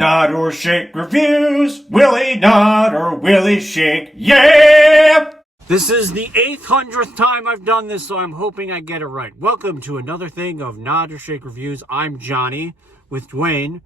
Nod or shake reviews. Willie nod or Willie shake. Yeah! This is the 800th time I've done this, so I'm hoping I get it right. Welcome to another thing of Nod or Shake Reviews. I'm Johnny with Dwayne.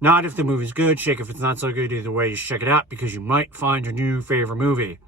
Nod if the movie's good, shake if it's not so good. Either way, you should check it out because you might find your new favorite movie.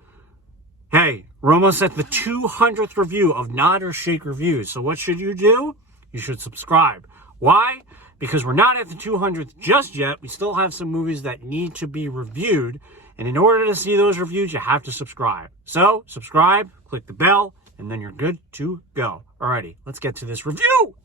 Hey, we're almost at the 200th review of Nod or Shake Reviews. So what should you do? You should subscribe. Why? Because we're not at the 200th just yet. We still have some movies that need to be reviewed. And in order to see those reviews, you have to subscribe. So, subscribe, click the bell, and then you're good to go. Alrighty, let's get to this review.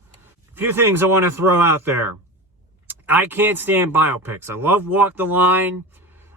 A few things I want to throw out there. I can't stand biopics. I love Walk the Line.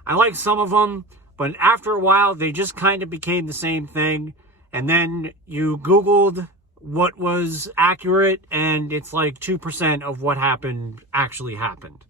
I like some of them, but after a while, they just kind of became the same thing. And then you Googled what was accurate, and it's like 2% of what happened actually happened.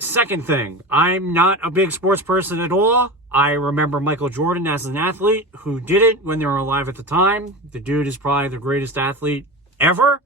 Second thing, I'm not a big sports person at all. I remember Michael Jordan as an athlete who did it when they were alive at the time. The dude is probably the greatest athlete ever.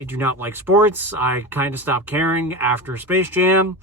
I do not like sports. I kind of stopped caring after Space Jam.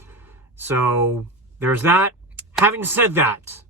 So there's that. Having said that,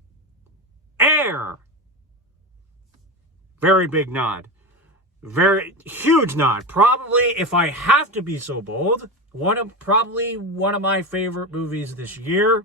Air. Very big nod. Very huge nod. Probably, if I have to be so bold, probably one of my favorite movies this year.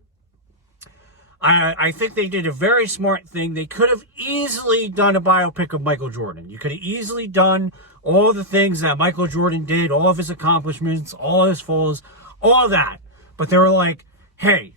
I think they did a very smart thing. They could have easily done a biopic of Michael Jordan. You could have easily done all the things that Michael Jordan did, all of his accomplishments, all his falls, all that. But they were like, hey,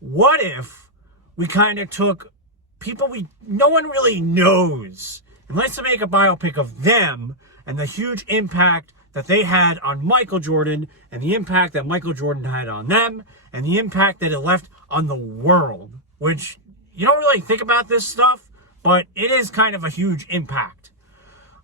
what if we kind of took people no one really knows, and let's make a biopic of them and the huge impact that they had on Michael Jordan and the impact that Michael Jordan had on them and the impact that it left on the world, which you don't really think about this stuff, but it is kind of a huge impact.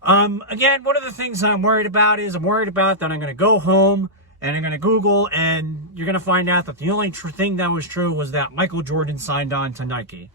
Again, one of the things I'm worried about that I'm going to go home and I'm going to Google, and you're going to find out that the only thing that was true was that Michael Jordan signed on to Nike.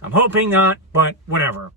I'm hoping not, but whatever.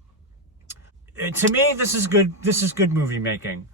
To me, this is good. This is good movie making.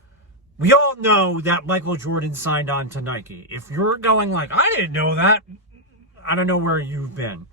We all know that Michael Jordan signed on to Nike. If you're going like, I didn't know that, I don't know where you've been.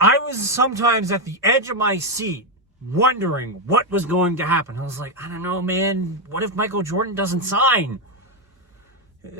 I was sometimes at the edge of my seat wondering what was going to happen. I was like, I don't know, man. What if Michael Jordan doesn't sign?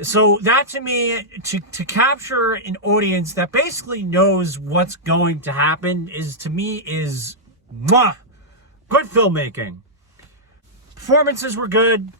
So that to me, to capture an audience that basically knows what's going to happen is mwah, good filmmaking. Performances were good.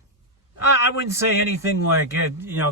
I wouldn't say anything like,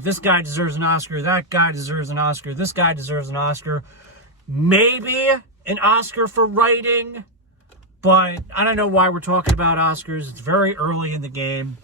this guy deserves an Oscar, that guy deserves an Oscar, this guy deserves an Oscar. Maybe an Oscar for writing, but I don't know why we're talking about Oscars. It's very early in the game.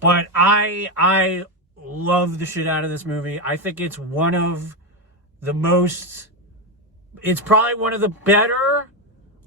But I love the shit out of this movie. I think it's it's probably one of the better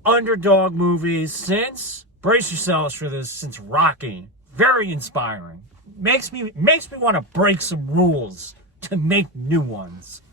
underdog movies since, brace yourselves for this, since Rocky. Very inspiring. Makes me want to break some rules to make new ones.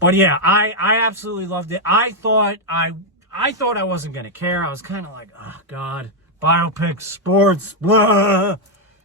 But yeah, I absolutely loved it. I thought I wasn't gonna care. I was kind of like, oh god, biopics, sports, blah.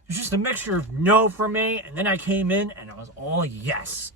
It's just a mixture of no for me. And then I came in and I was all yes,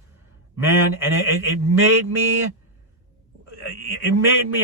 man. And it made me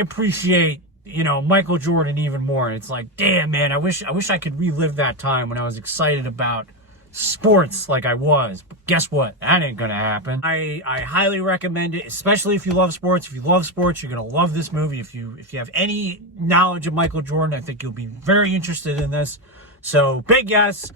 appreciate Michael Jordan even more. It's like, damn, man, I wish I could relive that time when I was excited about sports like I was. But guess what? That ain't gonna happen. I highly recommend it, especially if you love sports. If you love sports, you're gonna love this movie. If you have any knowledge of Michael Jordan, I think you'll be very interested in this. So big yes,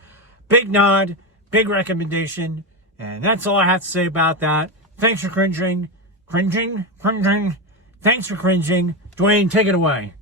big nod, big recommendation, and that's all I have to say about that. Thanks for cringing. Thanks for cringing. Dwayne, take it away.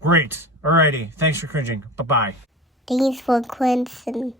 Great. Alrighty. Thanks for cringing. Bye-bye. Thanks for cringing.